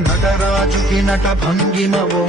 నటరాజుకి నట భంగిమవో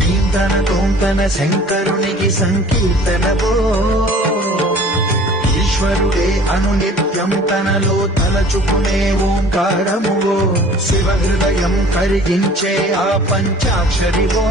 కీర్తన తోంతన శంకరునికి సంకీర్తనవో ఈశ్వరుడే అనునిత్యం తనలో తలచుకునే ఓంకారమువో శివ హృదయం కరిగించే ఆ పంచాక్షరివో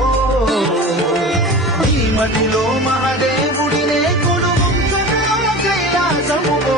ఈ మదిలో మహాదేవుడినే కొలువుంచగా కైలాసమువో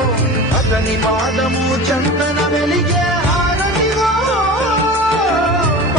అతని పాదము చందన వెలిగే